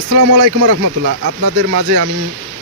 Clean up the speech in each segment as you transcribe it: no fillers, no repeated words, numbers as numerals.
আসসালামু আলাইকুম রহমতুল্লাহ। আপনাদের মাঝে আমি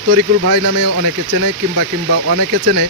তরিকুল ভাই নামে অনেকে চেনে কিংবা অনেকে চেনে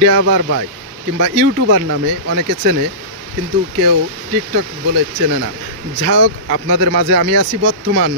ড্রাইভার ভাই কিংবা ইউটিউবার নামে অনেকে চেনে, কিন্তু কেউ টিকটক বলে চেনে না। যা হোক, আপনাদের মাঝে আমি আছি বর্তমান।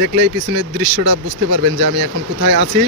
দেখলেই পিছনের দৃশ্যটা বুঝতে পারবেন যে আমি এখন কোথায় আছি,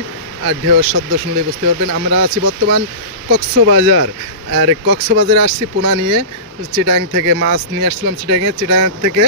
আর ঢেউয়ের শব্দ শুনলেই বুঝতে পারবেন। আমরা আছি বর্তমান কক্সবাজার। আর কক্সবাজারে আসছি পোনা নিয়ে। চিটাং থেকে মাছ নিয়ে আসছিলাম, চিটাং থেকে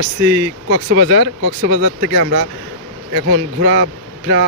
আসছি কক্সবাজার থেকে আমরা এখন ঘোরাফেরা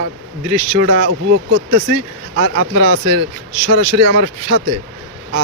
দৃশ্যটা উপভোগ করতেছি, আর আপনারা আছেন সরাসরি আমার সাথে।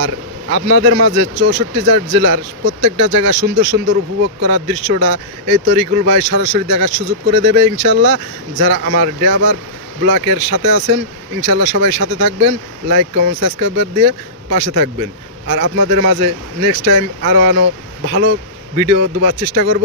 আর আপনাদের মাঝে 64 জেলার প্রত্যেকটা জায়গা সুন্দর সুন্দর উপভোগ করার দৃশ্যটা এই তরিকুল ভাই সরাসরি দেখার সুযোগ করে দেবে ইনশাল্লাহ। যারা আমার ড্রাইভার ব্লকের সাথে আছেন ইনশাল্লাহ সবাই সাথে থাকবেন, লাইক কমেন্ট সাবস্ক্রাইবার দিয়ে পাশে থাকবেন। আর আপনাদের মাঝে নেক্সট টাইম আরও ভালো ভিডিও দেওয়ার চেষ্টা করব,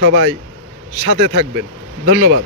সবাই সাথে থাকবেন। ধন্যবাদ।